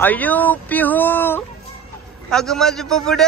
अयो पिहू, अगं माझं बबड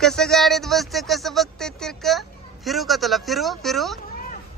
कसं गाडीत बसते, कसं बघते तिरक. फिरू का तुला? फिरू फिरू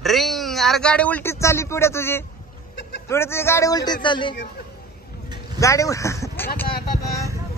ड्रिंग. अरे गाडी उलटीच चालली पिवड्या तुझी. पिवड्या तुझी गाडी उलटीच चालली. गाडी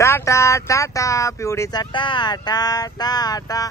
टाटा टाटा पिवडीचा टाटा टाटा.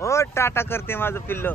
हो टाटा करते माझं पिल्लो.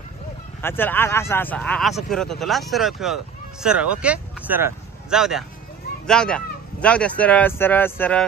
हा चल असं असं असं फिरवतो तुला. सरळ फिरव, सरळ. ओके सरळ. जाऊ द्या जाऊ द्या जाऊ द्या. सरळ सरळ सरळ.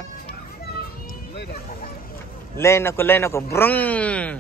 लय नको लय नको. ब्रुंग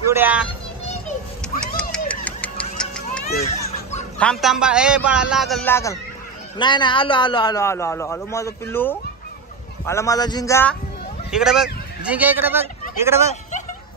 पिवड्या. थांब थांब बाळा. ए बाळा लागल लागल. नाही नाही आलो आलो आलो आलो आलो आलो माझं पिल्लू. आला माझा झिंगा. इकडे बघ झिंगा. इकडे बघ इकडे बघ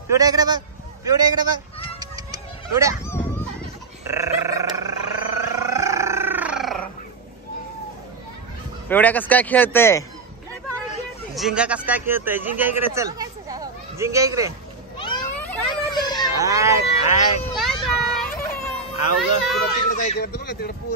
पिवड्या. इकडे बघ पिवड्या. इकडे बघ पिवड्या. पिवड्या कस काय खेळतय? झिंगा कस काय खेळतय? झिंगा इकडे चल. झिंगा इकडे.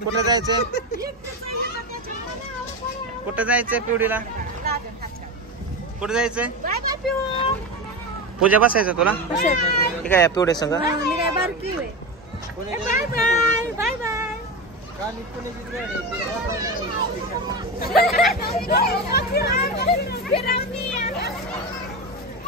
कुठं जायचं? कुठं जायचंय पिवडीला? कुठं जायचंय? पूजा बसायचं तुला? ठीक आहे पिवडे संग.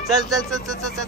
चल चल चल चल चल चल.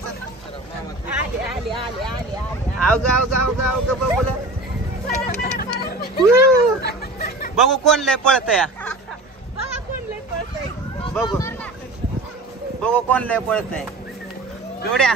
अवघ अवघ अवघ अवघ बघूला. बघू कोण लय पळतय. बघू बघू कोण लय पळतय. पिवड्या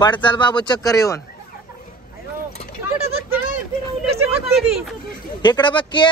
पड. चल बाबू चक्कर येऊन. इकडे बघ की.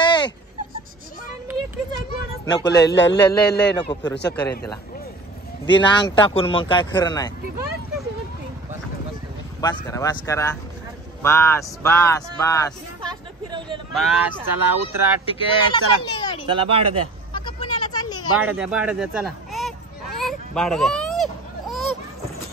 नको लय लय लय लय लय नको फिरू. चक्कर येईल तिला. दिन अंग टाकून मग काय खरं नाही. बास करा बास करा. बास बास बास बास. चला उतरा. तिकीट. चला चला भाडं द्या. भाडं द्या भाडं द्या. चला भाडं द्या.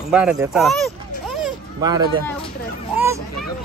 भाडं द्या. चला भाडं द्या.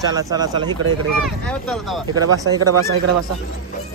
चला चला चला. इकडे इकडे इकडे इकडे बसा. इकडे बसा. इकडे बसा.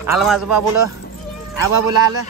आलं माझं बाबूला. हा बाबूला आलं.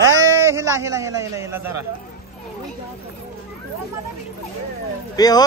ए हिला हिला हिला हिला हिला धरा. पे हो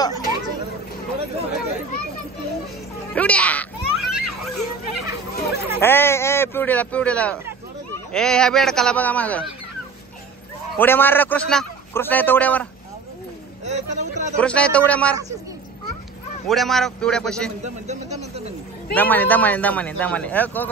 पिवड्या. ए पिवडीला पिवडीला. ए ह्या बेडकाला बघा माग. उड्या मार रे कृष्णा. कृष्णा येतो उड्या मार. कृष्णा येतो उड्या मार. उड्या मार पिवड्या पशी. दमाने दमाने दमाने दमाने.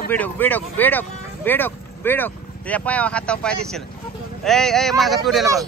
बेडोक बेडोक बेडोक बेडोक बेडोक. त्याच्या पायावर हातावर पाय दिसेल. ए माग पिवड्याला बघ.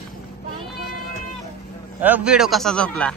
बेडो कसा झोपला.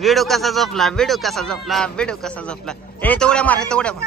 बेडो कसा झोपला. बेडो कसा झोपला. बेडो कसा झोपला. ए तो उड्या मार. उड्या मार.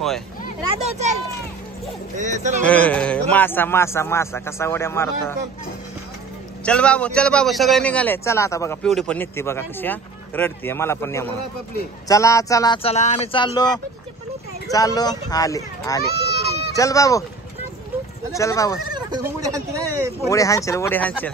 होय मासा मासा मासा कसा उड्या मारतो. चल बाबू चल बाबू. सगळे निघाले. चला आता बघा पिवडी पण निघते बघा कशी रडतीये. मला पण न्या म्हणून. चला चला चला आम्ही चाललो चाललो. आले आले. चल बाबू चल बाबू. उडे हाणशील उडे हाणशील.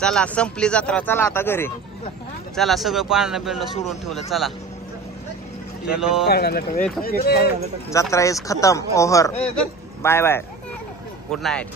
चला संपली जत्रा. चला आता घरी. चला सगळं पाळणं बिळणं सोडून ठेवलं. चला चलो. जत्रा इज खतम. Over. Bye bye. Good night.